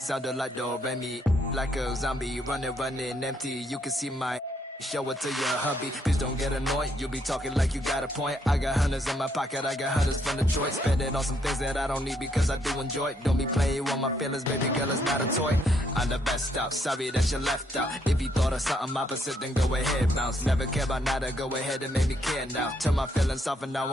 Sounded like do-re-mi, like a zombie, running empty. You can see my show it to your hubby. Please don't get annoyed. You be talking like you got a point. I got hundreds in my pocket. I got hundreds from Detroit. Spend it on some things that I don't need because I do enjoy it. Don't be playing with my feelings, baby girl. It's not a toy. I'm the best out. Sorry that you left out. If you thought of something opposite, then go ahead, bounce. Never care about nada. Go ahead and make me care now. Turn my feelings off and now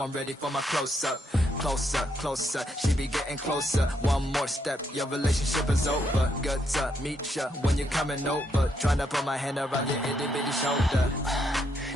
I'm ready for my close-up. Closer, closer. She be getting closer. One more step. Your relationship is over. Good to meet ya when you're coming over. Trying to put my hand around your itty bitty shoulder.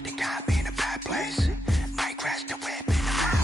They got me in a bad place. Might crash the whip in a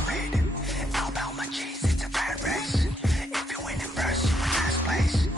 ride. All about my cheese, it's a bad race. If you win it first, you in last place.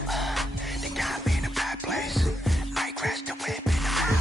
They got me in a bad place. Might crash the whip in a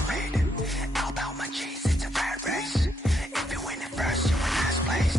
ride. All about my cheese, it's a bad race. If you win it first, you in last place.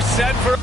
Set for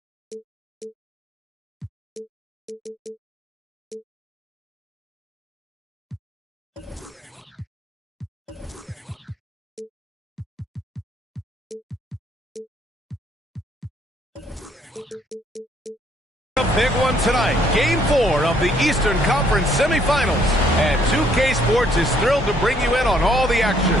a big one tonight. Game 4 of the Eastern Conference semifinals. And 2K Sports is thrilled to bring you in on all the action.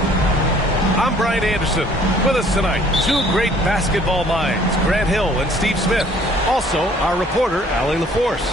I'm Brian Anderson. With us tonight, two great basketball minds, Grant Hill and Steve Smith. Also, our reporter, Allie LaForce.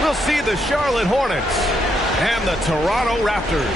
We'll see the Charlotte Hornets and the Toronto Raptors.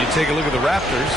You take a look at the Raptors.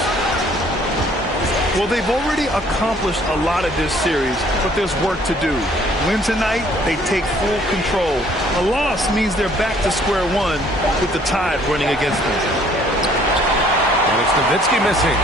Well, they've already accomplished a lot of this series, but there's work to do. Win tonight, they take full control. A loss means they're back to square one with the tide running against them. And it's Nowitzki missing.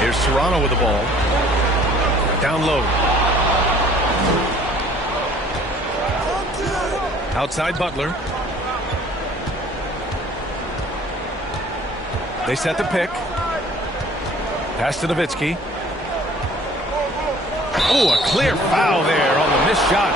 Here's Toronto with the ball. Down low. Outside Butler. They set the pick. Pass to Nowitzki. Oh, a clear foul there on the missed shot.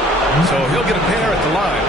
So he'll get a pair at the line.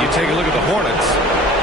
You take a look at the Hornets,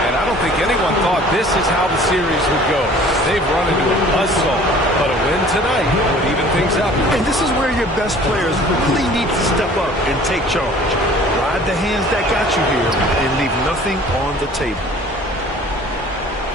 and I don't think anyone thought this is how the series would go. They've run into a buzzsaw, but a win tonight would even things up. And this is where your best players really need to step up and take charge. Ride the hands that got you here and leave nothing on the table.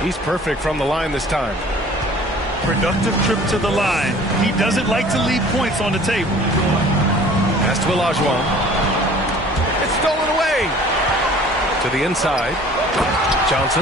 He's perfect from the line this time. Productive trip to the line. He doesn't like to leave points on the table. Pass to Olajuwon. It's stolen away. To the inside. Johnson.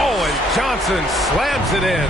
Oh, and Johnson slams it in.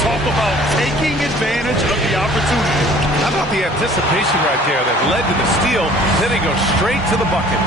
Talk about taking advantage of the opportunity. How about the anticipation right there that led to the steal? Then he goes straight to the bucket.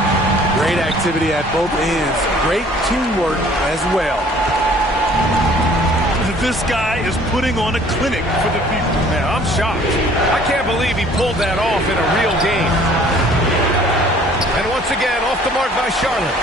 Great activity at both ends. Great teamwork as well. This guy is putting on a clinic for the people. Man, I'm shocked. I can't believe he pulled that off in a real game. And once again, off the mark by Charlotte.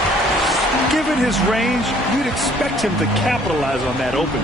Given his range, you'd expect him to capitalize on that opening.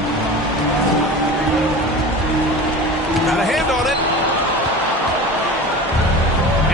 Got a hand on it.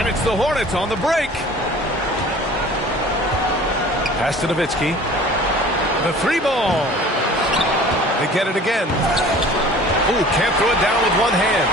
And it's the Hornets on the break. Pass to Nowitzki. The three ball. They get it again. Ooh, can't throw it down with one hand.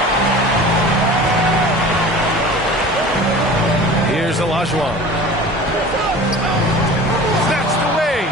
Here's Olajuwon. Snatched away.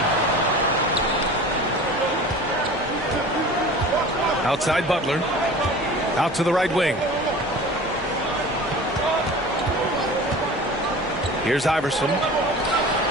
Outside Butler. Out to the right wing. Here's Iverson.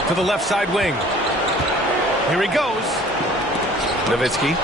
To the left side wing. Here he goes. Nowitzki.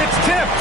It's tipped.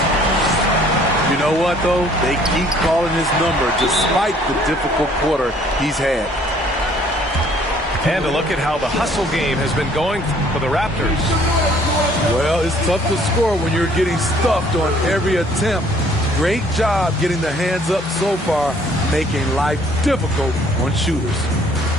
You know what, though? They keep calling his number despite the difficult quarter he's had. And a look at how the hustle game has been going for the Raptors. Well, it's tough to score when you're getting stuffed on every attempt. Great job getting the hands up so far, making life difficult on shooters.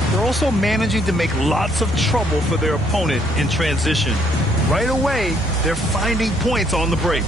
They're also managing to make lots of trouble for their opponent in transition. Right away, they're finding points on the break.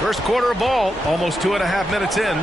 First quarter of ball, almost 2.5 minutes in.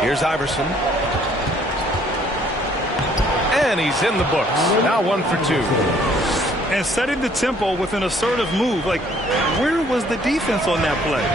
Here's Iverson. And he's in the books. Now 1 for 2. And setting the tempo with an assertive move. Like, where was the defense on that play?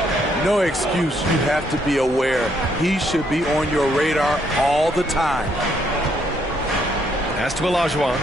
No excuse. You have to be aware. He should be on your radar all the time. Pass to Olajuwon.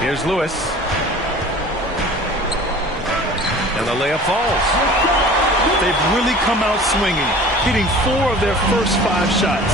Here's Lewis. And the layup falls. They've really come out swinging, hitting 4 of their first 5 shots.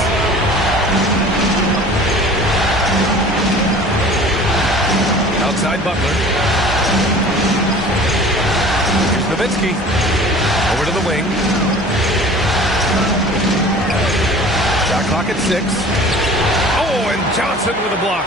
Outside Butler. Here's Nowitzki. Over to the wing. Shot clock at 6. Oh, and Johnson with a block.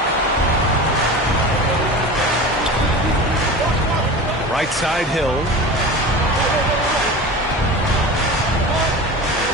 Right side, Hill.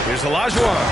Here's Olajuwon.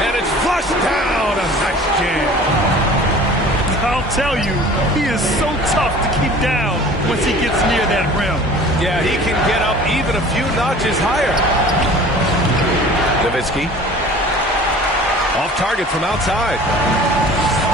And it's flushed down. A nice jam. I'll tell you, he is so tough to keep down once he gets near that rim. Yeah, he can get up even a few notches higher. Nowitzki. Off target from outside.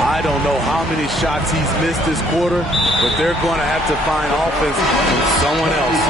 I don't know how many shots he's missed this quarter, but they're going to have to find offense from someone else.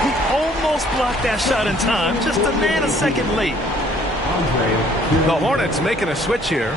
He almost blocked that shot in time, just a nanosecond late. The Hornets making a switch here.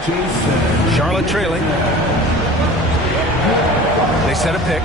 Charlotte trailing. They set a pick.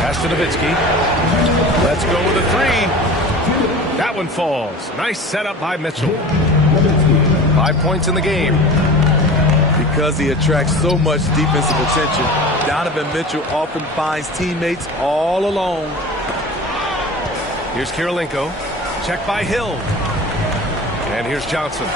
Pass to Nowitzki. Let's go with a 3. That one falls. Nice setup by Mitchell. 5 points in the game. Because he attracts so much defensive attention, Donovan Mitchell often finds teammates all alone. Here's Kirilenko. Check by Hill. And here's Johnson.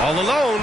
All alone.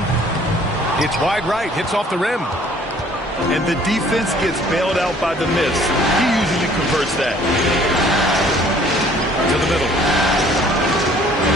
It's wide right. Hits off the rim. And the defense gets bailed out by the miss. He usually converts that. To the middle.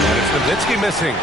And it's Nowitzki missing.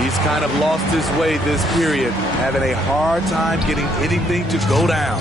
He's kind of lost his way this period, having a hard time getting anything to go down.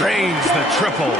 Drains the triple.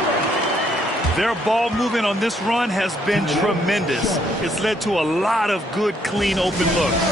Their ball movement on this run has been tremendous. It's led to a lot of good, clean, open looks.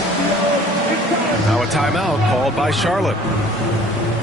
Now a timeout called by Charlotte.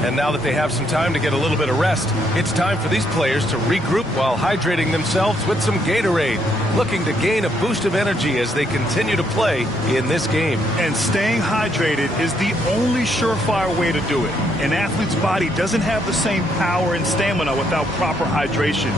And now that they have some time to get a little bit of rest, it's time for these players to regroup while hydrating themselves with some Gatorade, looking to gain a boost of energy as they continue to play in this game. And staying hydrated is the only surefire way to do it. An athlete's body doesn't have the same power and stamina without proper hydration.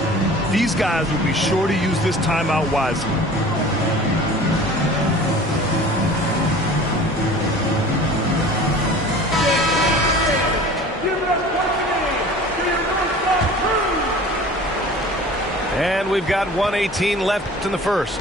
These guys will be sure to use this timeout wisely. And we've got 1:18 left in the first.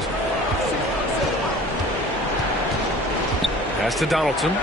Pass to Donaldson.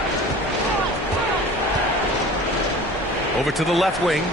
Over to the left wing.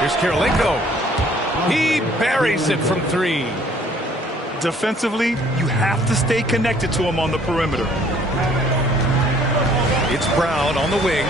Here's Kirilenko. He buries it from 3. Defensively, you have to stay connected to him on the perimeter. It's Brown on the wing.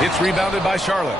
It's rebounded by Charlotte.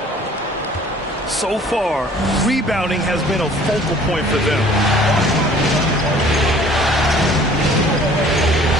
So far, rebounding has been a focal point for them.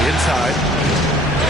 Inside.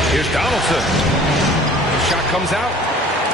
Here's Donaldson. The shot comes out.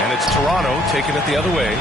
And it's Toronto taking it the other way.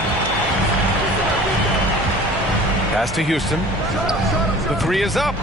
Pass to Houston. The three is up.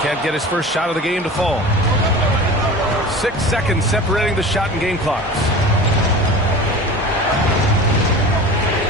Can't get his first shot of the game to fall. 6 seconds separating the shot and game clocks.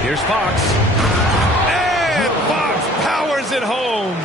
Here's Fox. And Fox powers it home.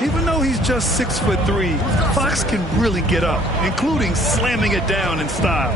Even though he's just 6'3", Fox can really get up, including slamming it down in style.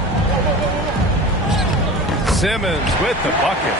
Simmons with the bucket.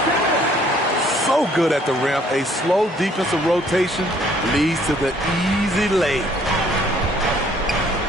So good at the rim. A slow defensive rotation leads to the easy lay.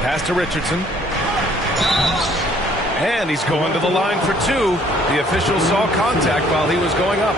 Pass to Richardson. And he's going to the line for two. The official saw contact while he was going up.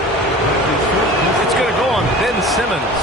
It's going to go on Ben Simmons.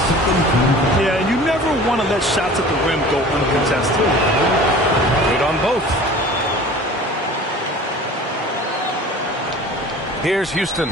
Yeah, and you never want to let shots at the rim go uncontested. Good on both. Here's Houston.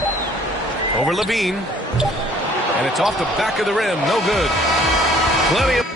Over Levine. And it's off the back of the rim. No good. Plenty of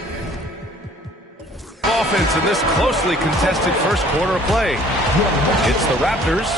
offense in this closely contested first quarter of play. It's the Raptors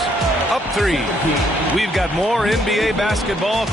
up 3. We've got more NBA basketball.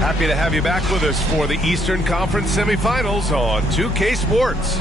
Happy to have you back with us for the Eastern Conference semifinals on 2K Sports.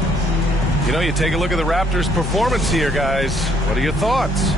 You know, you take a look at the Raptors' performance here, guys. What are your thoughts?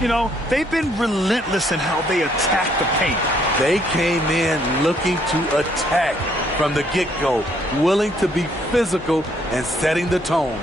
You know, they've been relentless in how they attack the paint. They came in looking to attack from the get-go, willing to be physical and setting the tone.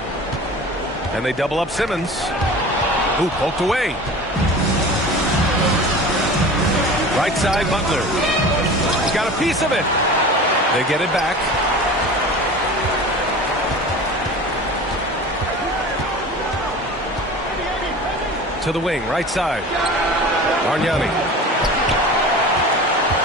And they double up Simmons, who poked away. Right side, Butler. He's got a piece of it. They get it back. To the wing, right side. Bargnani.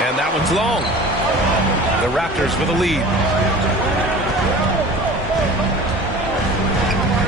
And that one's long. The Raptors with a lead.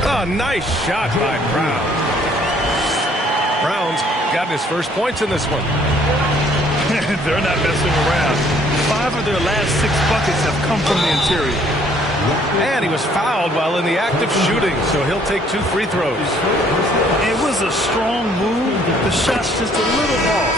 A nice shot by Brown. Brown's gotten his first points in this one. They're not messing around. 5 of their last 6 buckets have come from the interior. And he was fouled while in the act of shooting, so he'll take 2 free throws. It was a strong move. The shot's just a little off.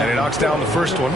And he knocks down the first one.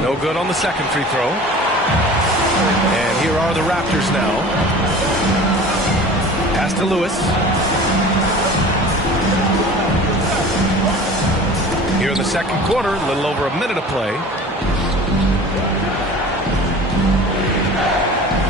No good on the second free throw. And here are the Raptors now. Pass to Lewis. Here in the second quarter, a little over a minute of play.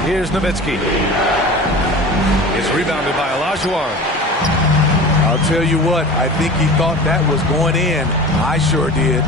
Here's Nowitzki. It's rebounded by Olajuwon. I'll tell you what, I think he thought that was going in. I sure did.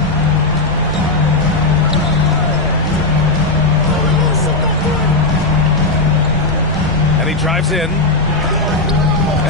And he drives in.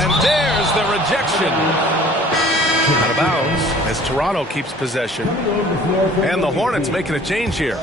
And there's the rejection. Out of bounds as Toronto keeps possession. And the Hornets making a change here.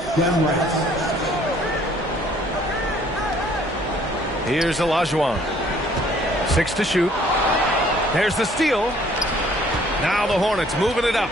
Here's Olajuwon. 6 to shoot. There's the steal. Now the Hornets moving it up.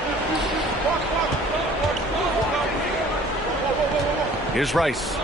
Here's Rice.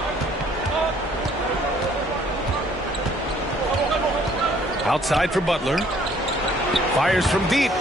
Outside for Butler. Fires from deep.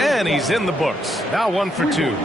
And he's in the books. Now 1 for 2.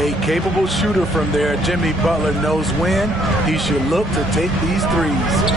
A capable shooter from there. Jimmy Butler knows when he should look to take these threes.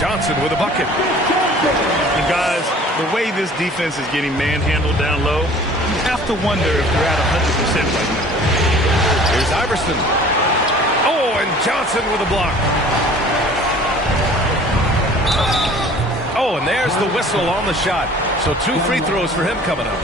Johnson with a bucket. And guys, the way this defense is getting manhandled down low, you have to wonder if they're at 100% right now. Here's Iverson. Oh, and Johnson with a block. Oh, and there's the whistle on the shot. So 2 free throws for him coming up.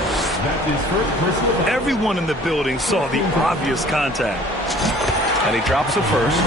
Everyone in the building saw the obvious contact. And he drops a first.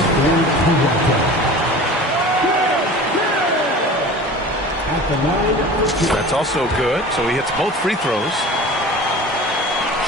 That's also good. So he hits both free throws.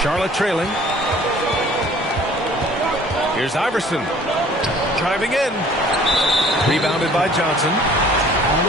Charlotte trailing. Here's Iverson. Driving in. Rebounded by Johnson.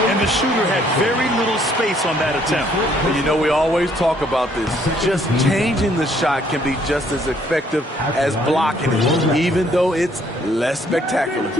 And the shooter had very little space on that attempt. You know, we always talk about this. Just changing the shot can be just as effective as blocking it, even though it's less spectacular.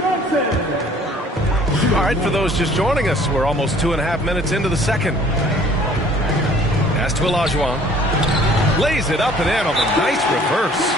All right, for those just joining us, we're almost 2.5 minutes into the second. Pass to Olajuwon. Lays it up and in on the nice reverse.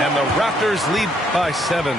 And the Raptors lead by 7.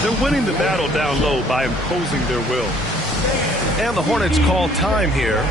They're winning the battle down low by imposing their will. And the Hornets call time here.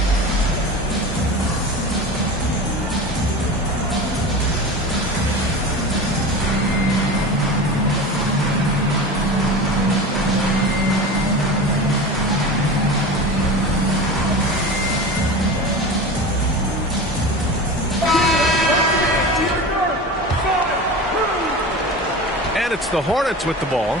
And it's the Hornets with the ball.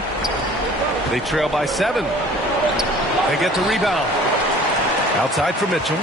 They trail by 7. They get the rebound. Outside for Mitchell.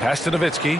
Pass to Nowitzki.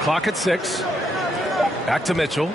Clock at 6. Back to Mitchell.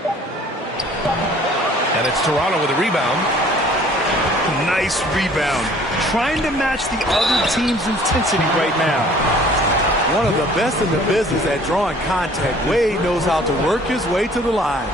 And it's Toronto with a rebound. Nice rebound. Trying to match the other team's intensity right now. One of the best in the business at drawing contact. Wade knows how to work his way to the line.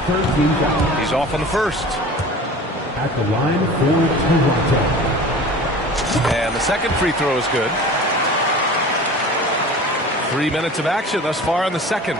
He's off on the first. At the line for Toronto. And the second free throw is good. 3 minutes of action thus far in the second.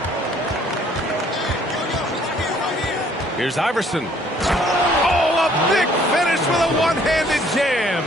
Here's Iverson. Oh, a big finish with a one-handed jam.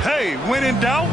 Hey, when in doubt,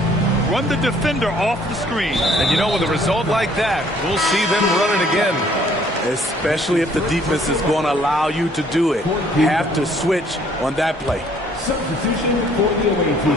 run the defender off the screen. And you know, with a result like that, we'll see them run it again. Especially if the defense is going to allow you to do it. Have to switch on that play. Substitution for the away team.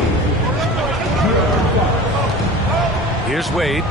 Here's Wade.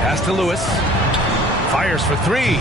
Pass to Lewis. Fires for 3.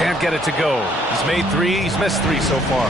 Can't get it to go. He's made 3. He's missed 3 so far.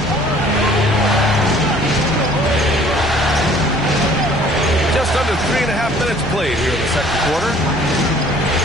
Just under 3.5 minutes played here in the second quarter.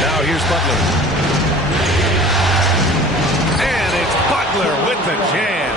Now here's Butler. And it's Butler with the jam.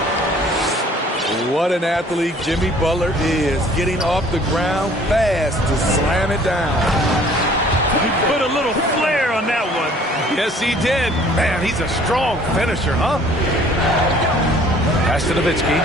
What an athlete Jimmy Butler is. Getting off the ground fast to slam it down. He put a little flair on that one. Yes, he did. Man, he's a strong finisher, huh? Pass to Nowitzki.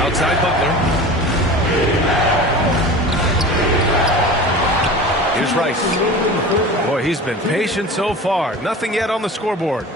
Outside Butler. Here's Rice. Boy, he's been patient so far. Nothing yet on the scoreboard.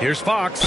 Here's Fox.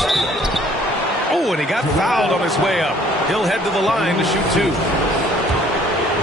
Oh, and he got fouled on his way up. He'll head to the line to shoot 2.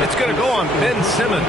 It's going to go on Ben Simmons.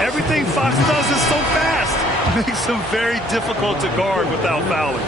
Everything Fox does is so fast. Makes him very difficult to guard without fouling.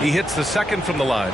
He hits the second from the line.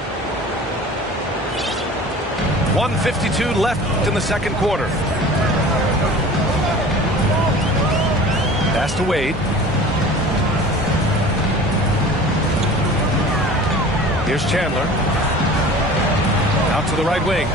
1:52 left in the second quarter. Pass to Wade. Here's Chandler. Out to the right wing.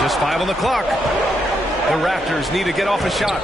Just 5 on the clock. The Raptors need to get off a shot.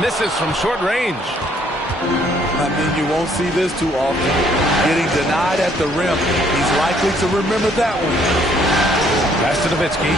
Misses from short range. I mean, you won't see this too often. Getting denied at the rim. He's likely to remember that one. Pass to Nowitzki.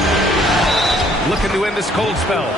Looking to end this cold spell.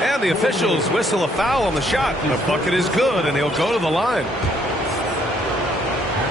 And the officials whistle a foul on the shot. The bucket is good, and he'll go to the line. At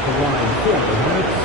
the line for the Hornets.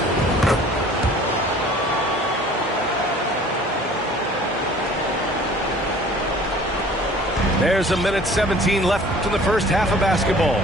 There's 1:17 left in the first half of basketball.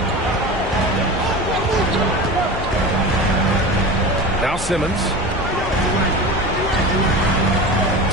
Now Simmons.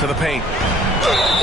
To the paint.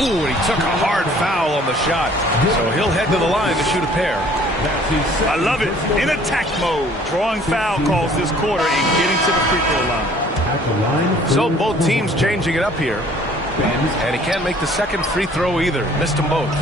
Ooh, and he took a hard foul on the shot. So he'll head to the line to shoot a pair. I love it. In attack mode. Drawing foul calls this quarter and getting to the free throw line. At the line for So the both teams changing it up here. And he can't make the second free throw either. Missed them both.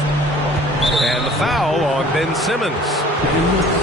And the foul on Ben Simmons.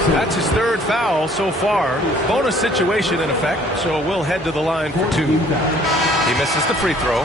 That's his 3rd foul so far. Bonus situation in effect, so we'll head to the line for 2. He misses the free throw.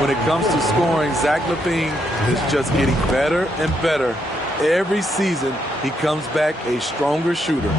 When it comes to scoring, Zach LaVine is just getting better and better. Every season, he comes back a stronger shooter.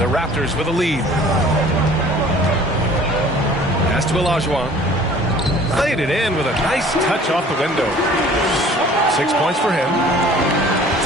The Raptors with a lead. Pass to Olajuwon. Laid it in with a nice touch off the window. 6 points for him.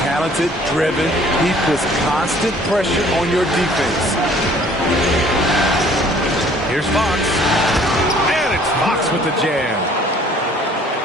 Talented, driven. He puts constant pressure on your defense. Here's Fox. And it's Fox with the jam.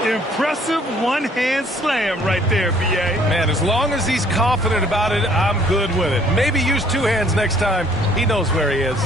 Impressive one-hand slam right there, B.A. Man, as long as he's confident about it, I'm good with it. Maybe use two hands next time. He knows where he is.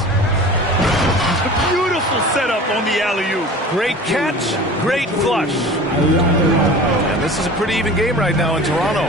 Beautiful setup on the alley-oop. Great catch, great flush. And this is a pretty even game right now in Toronto.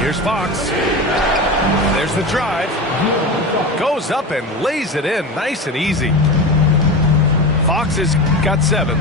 Here's Fox. There's the drive. Goes up and lays it in nice and easy. Fox has got 7.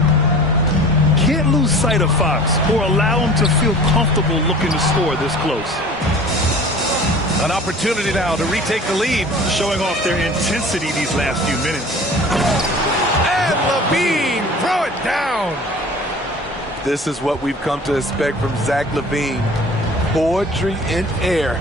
Can't lose sight of Fox or allow him to feel comfortable looking to score this close. An opportunity now to retake the lead. Showing off their intensity these last few minutes. And LaVine, throw it down. This is what we've come to expect from Zach LaVine. Poetry in air.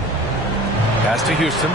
Pass to Houston.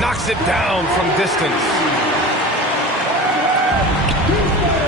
Knocks it down from distance.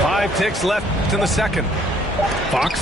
5 ticks left in the second. Fox.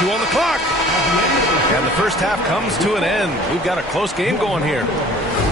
2 on the clock. And the first half comes to an end. We've got a close game going here.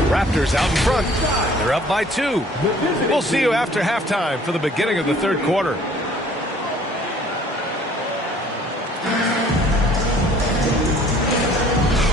Raptors out in front. They're up by 2. We'll see you after halftime for the beginning of the third quarter.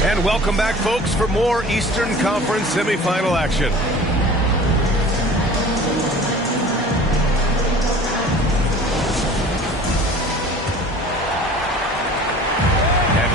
And welcome back, folks, for more Eastern Conference semifinal action.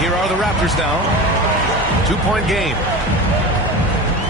Here are the Raptors now. 2-point game.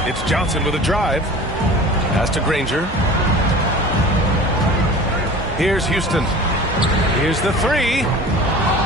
It's Johnson with a drive. Pass to Granger. Here's Houston. Here's the 3.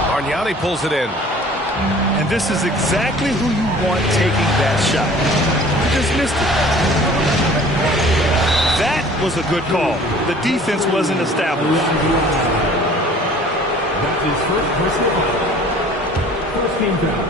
Bargnani pulls it in. And this is exactly who you want taking that shot. You just missed it. That was a good call. The defense wasn't established. That's his first personal foul. First team foul.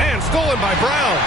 And stolen by Brown.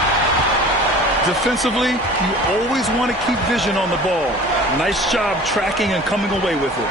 Defensively, you always want to keep vision on the ball. Nice job tracking and coming away with it.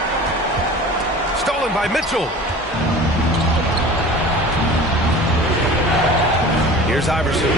Stolen by Mitchell. Here's Iverson.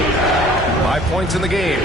5 points in the game.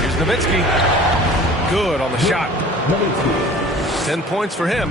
Here's Nowitzki. Good on the shot. 10 points for him.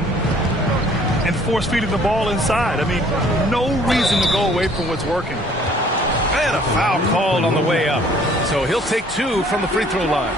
And force-feeding the ball inside. I mean, no reason to go away from what's working. And a foul called on the way up. So he'll take 2 from the free throw line.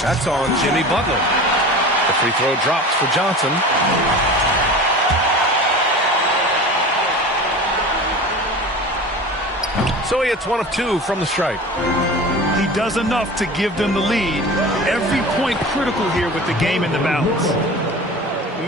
That's on Jimmy Butler. The free throw drops for Johnson. So he hits 1 of 2 from the stripe. He does enough to give them the lead. Every point critical here with the game in the balance.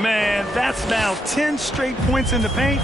Man, that's now 10 straight points in the paint.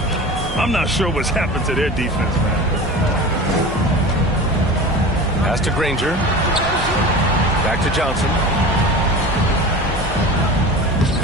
I'm not sure what's happened to their defense, man. Pass to Granger. Back to Johnson.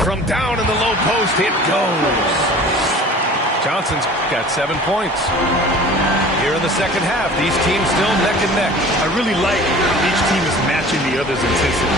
From down in the low post, it goes. Johnson's got 7 points. Here in the second half, these teams still neck and neck. I really like how each team is matching the other's intensity.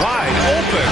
Wide open.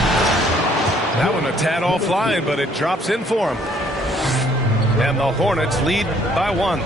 That one a tad offline, but it drops in for him. And the Hornets lead by 1.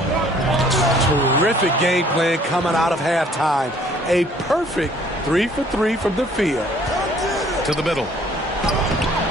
Terrific game plan coming out of halftime. A perfect 3 for 3 from the field. To the middle.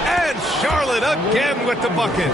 And Charlotte again with the bucket.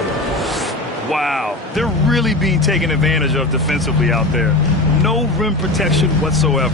Wow, they're really being taken advantage of defensively out there. No rim protection whatsoever.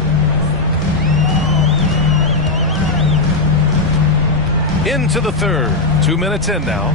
Into the third. 2 minutes in now.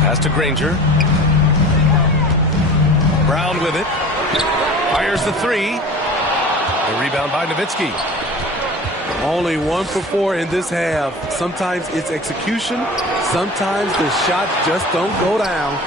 Pass to Granger. Brown with it. Fires the 3. The rebound by Nowitzki. Only 1 for 4 in this half. Sometimes it's execution. Sometimes the shot just don't go down.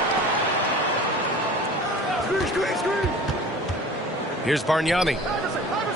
Here's Bargnani.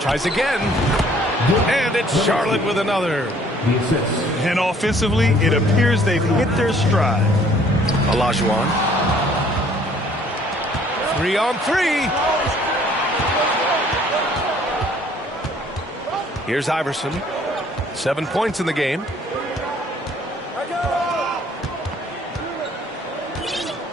Tries again. And it's Charlotte with another. And offensively, it appears they've hit their stride. Olajuwon. 3 on 3. Here's Iverson. 7 points in the game.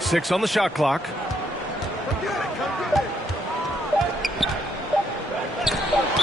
Six on the shot clock.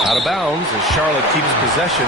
Out of bounds as Charlotte keeps possession.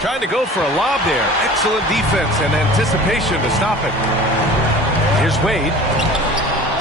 Trying to go for a lob there. Excellent defense and anticipation to stop it. Here's Wade.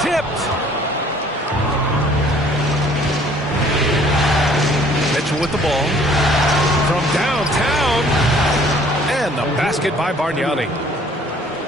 Tipped. Mitchell with the ball. From downtown. And the basket by Bargnani.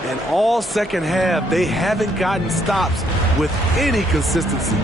And all second half, they haven't gotten stops with any consistency.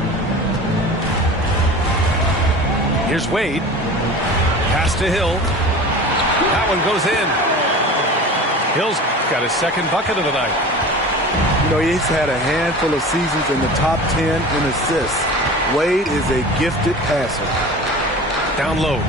Here's Wade. Pass to Hill. That one goes in. Hill's got his second bucket of the night. You know, he's had a handful of seasons in the top 10 in assists. Wade is a gifted passer. Down low.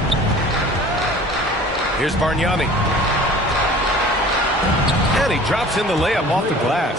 Here's Bargnani. And he drops in the layup off the glass.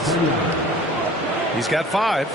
He's got 5.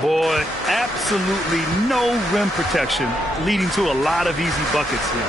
Boy, absolutely no rim protection, leading to a lot of easy buckets here.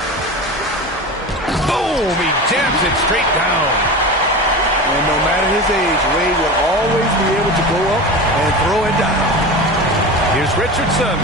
Boom! He jams it straight down. And no matter his age, Wade will always be able to go up and throw it down. Here's Richardson.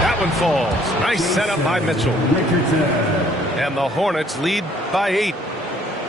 That one falls. Nice setup by Mitchell. And the Hornets lead by 8.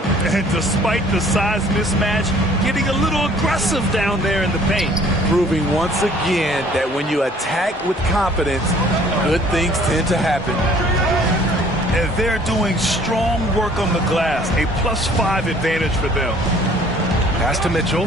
And despite the size mismatch, getting a little aggressive down there in the paint. Proving once again that when you attack with confidence, good things tend to happen. And they're doing strong work on the glass. A +5 advantage for them. Pass to Mitchell.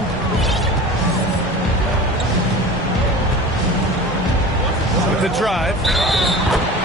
With the drive.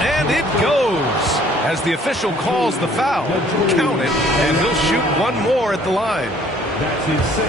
And it goes. As the official calls the foul. Count it. And he'll shoot one more at the line.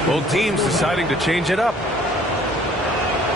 Both teams deciding to change it up.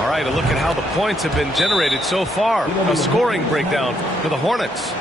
All right, a look at how the points have been generated so far. A scoring breakdown for the Hornets.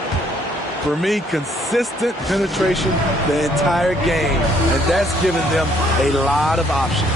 For me, consistent penetration the entire game, and that's given them a lot of options.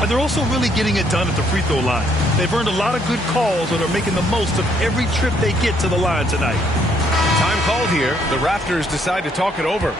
And they're also really getting it done at the free throw line. They've earned a lot of good calls and are making the most of every trip they get to the line tonight. Time called here. The Raptors decide to talk it over.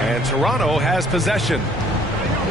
And Toronto has possession.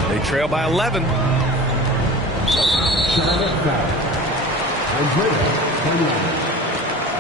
They trail by 11.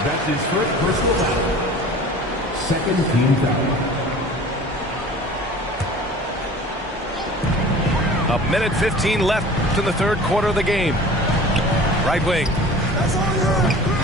That's his first personal foul. Second team foul. A minute 15 left in the third quarter of the game. Right wing.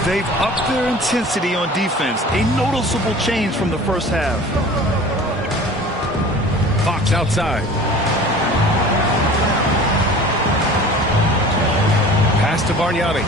They've upped their intensity on defense. A noticeable change from the first half. Fox outside. Pass to Bargnani.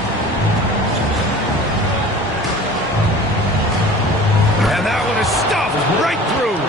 And that one is stuffed right through.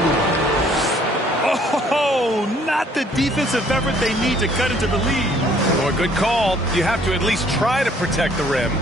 Oh, not the defensive effort they need to cut into the lead. Well, good call. You have to at least try to protect the rim.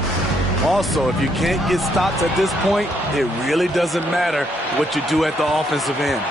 Also, if you can't get stops at this point, it really doesn't matter what you do at the offensive end.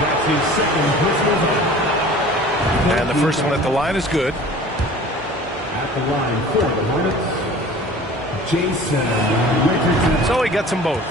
That's his second personal foul. And the first one at the line is good. At the line for the Hornets, Jason Richardson. So he gets them both.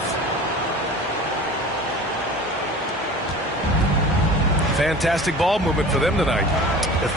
Fantastic ball movement for them tonight.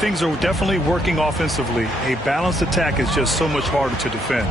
Things are definitely working offensively. A balanced attack is just so much harder to defend.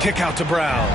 Kick out to Brown.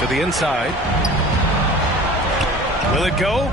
To the inside. Will it go?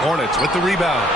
Hornets with the rebound.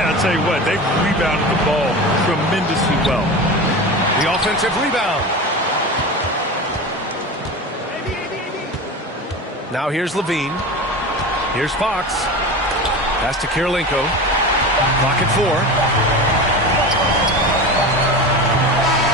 I'll tell you what, they've rebounded the ball tremendously well. The offensive rebound. Now here's Levine. Here's Fox. Pass to Kirilenko. Clock at 4.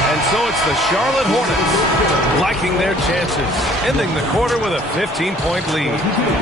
And so it's the Charlotte Hornets liking their chances, ending the quarter with a 15-point lead.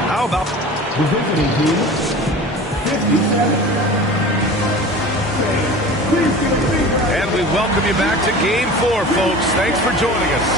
How about The visiting team, 57. And we welcome you back to Game 4, folks. Thanks for joining us.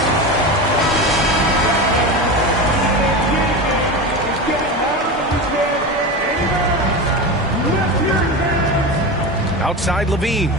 Outside Levine.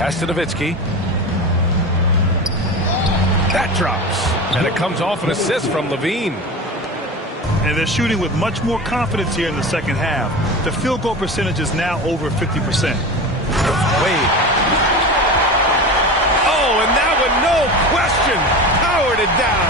Pass to Nowitzki. That drops. And it comes off an assist from Levine. And they're shooting with much more confidence here in the second half. The field goal percentage is now over 50%. Wade. Oh, and that one, no question, powered it down.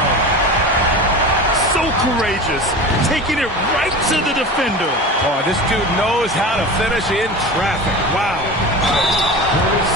So courageous, taking it right to the defender. Oh, this dude knows how to finish in traffic. Wow.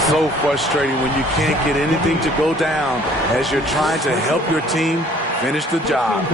So frustrating when you can't get anything to go down as you're trying to help your team finish the job.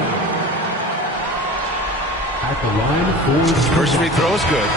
At the line for First free throw is good.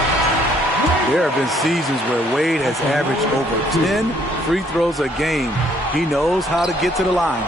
There have been seasons where Wade has averaged over 10 free throws a game. He knows how to get to the line.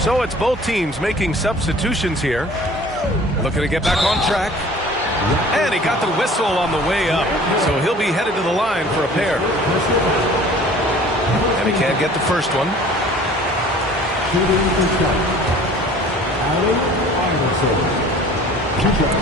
So it's both teams making substitutions here. Looking to get back on track. And he got the whistle on the way up. So he'll be headed to the line for a pair. And he can't get the first one.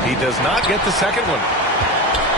He does not get the second one.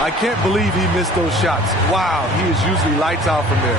I can't believe he missed those shots. Wow, he is usually lights out from there.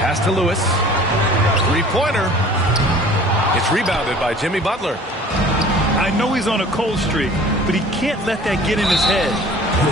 Pass to Lewis. Three-pointer. It's rebounded by Jimmy Butler. I know he's on a cold streak, but he can't let that get in his head.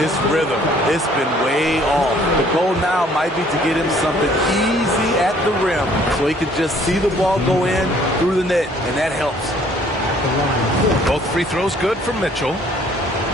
His rhythm, it's been way off. The goal now might be to get him something easy at the rim so he can just see the ball go in through the net, and that helps. Both free throws good for Mitchell.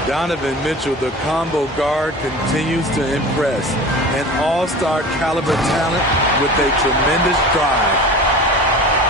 Donovan Mitchell, the combo guard, continues to impress. An all-star caliber talent with a tremendous drive.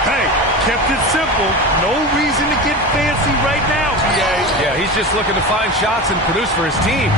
Hey, kept it simple. No reason to get fancy right now, PA. Yeah, he's just looking to find shots and produce for his team.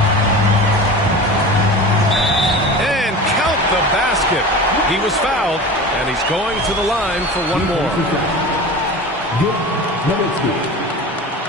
And count the basket. He was fouled, and he's going to the line for one more.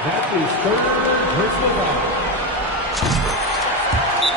That's his third personal foul.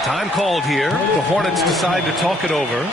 Time called here. The Hornets decide to talk it over.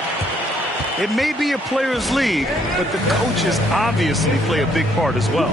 It may be a players' league, but the coaches obviously play a big part as well.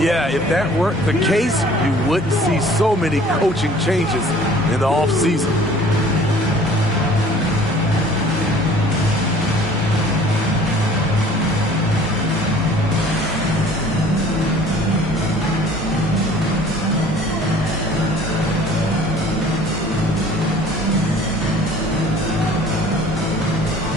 Yeah, if that were the case, you wouldn't see so many coaching changes in the offseason.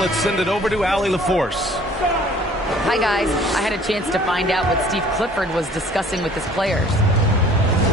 Let's send it over to Allie LaForce. Hi, guys. I had a chance to find out what Steve Clifford was discussing with his players.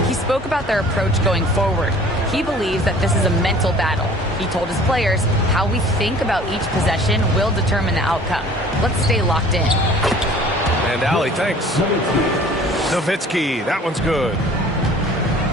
He spoke about their approach going forward. He believes that this is a mental battle. He told his players how we think about each possession will determine the outcome. Let's stay locked in. And Allie, thanks. Nowitzki, that one's good.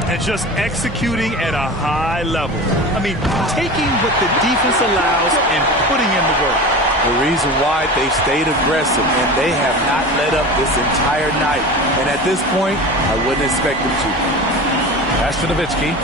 And just executing at a high level. I mean, taking what the defense allows and putting in the work. The reason why they stayed aggressive, and they have not let up this entire night. And at this point, I wouldn't expect them to. Pass to Nowitzki.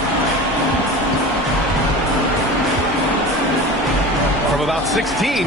From about 16.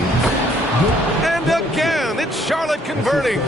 And again, it's Charlotte converting.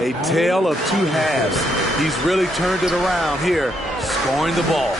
A tale of two halves. He's really turned it around here, scoring the ball.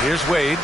Here's Wade.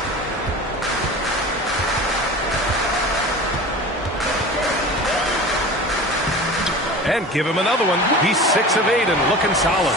And give him another one. He's 6 of 8 and looking solid.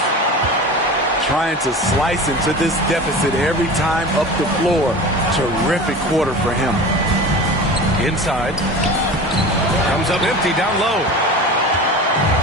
Trying to slice into this deficit every time up the floor. Terrific quarter for him. Inside. Comes up empty down low.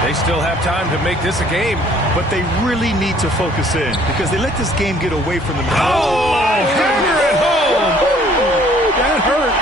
They still have time to make this a game. But they really need to focus in because they let this game get away from them. Oh, hammer it home. That hurt.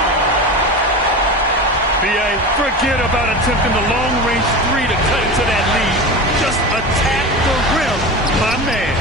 BA, forget about attempting the long-range three to cut into that lead. Just attack the rim, my man.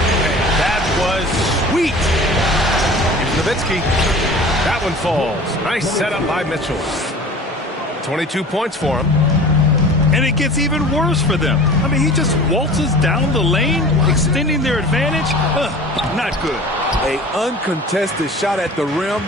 That was sweet. Nowitzki. That one falls. Nice setup by Mitchell. 22 points for him. And it gets even worse for them. I mean, he just waltzes down the lane, extending their advantage. Not good. An uncontested shot at the rim.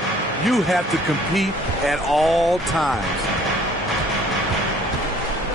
You have to compete at all times.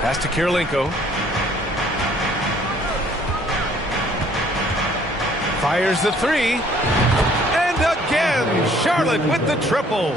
Pass to Kirilenko. Fires the three. And again, Charlotte with the triple.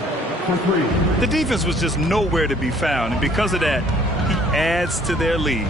The defense was just nowhere to be found, and because of that, he adds to their lead.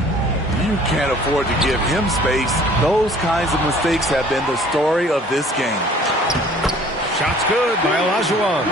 You can't afford to give him space. Those kinds of mistakes have been the story of this game. Shot's good by Olajuwon.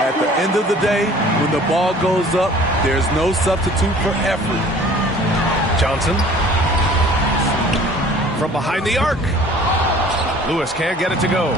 At the end of the day, when the ball goes up, there's no substitute for effort. Johnson. From behind the arc. Lewis can't get it to go.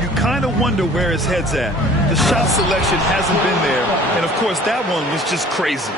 You kind of wonder where his head's at. The shot selection hasn't been there, and of course that one was just crazy.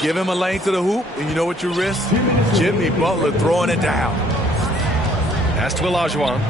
Give him a lane to the hoop, and you know what you risk? Jimmy Butler throwing it down. Pass to Olajuwon.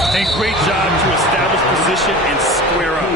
A great job to establish position and square up.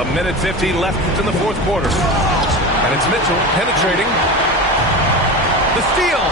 A minute 50 left in the fourth quarter. And it's Mitchell penetrating. The steal.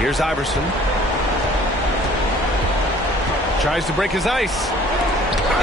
Here's Iverson. Tries to break his ice.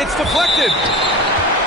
It's deflected.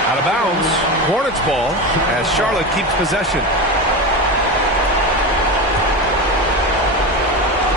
Out of bounds. Hornets ball as Charlotte keeps possession.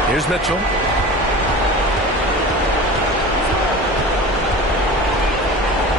Here's Mitchell.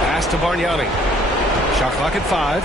Pass to Bargnani. Shot clock at 5.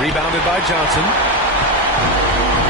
Rebounded by Johnson.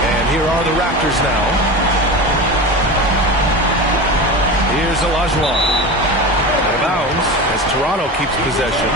And here are the Raptors now. Here's Olajuwon. Out of bounds as Toronto keeps possession.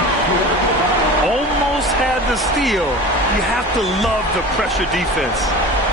Almost had the steal. You have to love the pressure defense.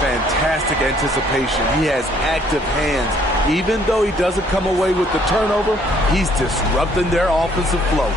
Fantastic anticipation. He has active hands. Even though he doesn't come away with the turnover, he's disrupting their offensive flow.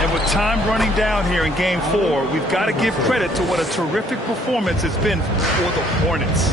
And with time running down here in Game 4, we've got to give credit to what a terrific performance it's been for the Hornets.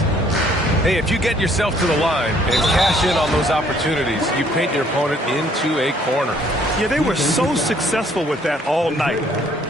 Hey, if you get yourself to the line and cash in on those opportunities, you paint your opponent into a corner. Yeah, they were so successful with that all night.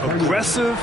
Aggressive,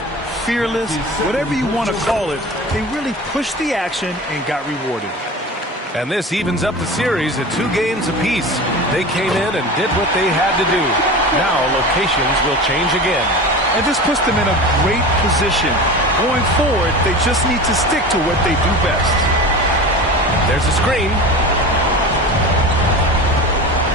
fearless, whatever you want to call it, they really pushed the action and got rewarded. And this evens up the series at 2 games apiece. They came in and did what they had to do. Now locations will change again. And this puts them in a great position. Going forward, they just need to stick to what they do best. There's a screen.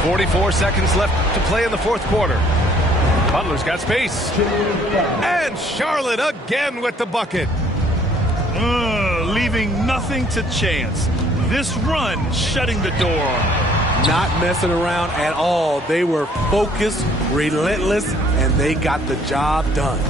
.44 seconds left to play in the fourth quarter. Butler's got space. And Charlotte again with the bucket. Leaving nothing to chance. This run shutting the door on them. Not messing around at all. They were focused, relentless, and they got the job done.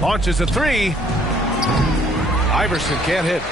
Launches a 3. Iverson can't hit.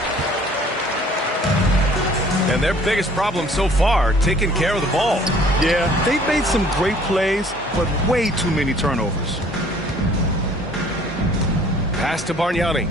And their biggest problem so far, taking care of the ball. Yeah, they've made some great plays, but way too many turnovers. Pass to Bargnani.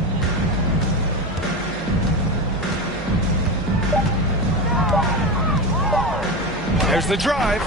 There's the drive.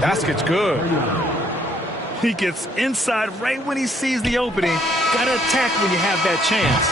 Basket's good. He gets inside right when he sees the opening. Gotta attack when you have that chance.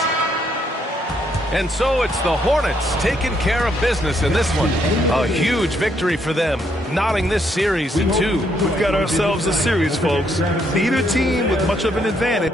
And so it's the Hornets taking care of business in this one. A huge victory for them, knotting this series in 2. We've got ourselves a series, folks. Neither team with much of an advantage.